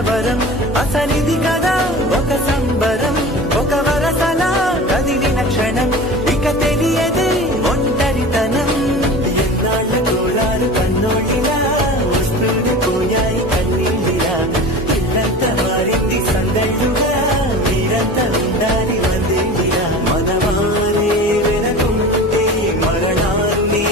వరం అసలిది కదా ఒక సంబరం ఒక వరసలా కదిలిన క్షణం ఇక తెలియదే ఒంటరితనం ఎన్నాళ్ళ కోళారు కన్నోళ్ళిలా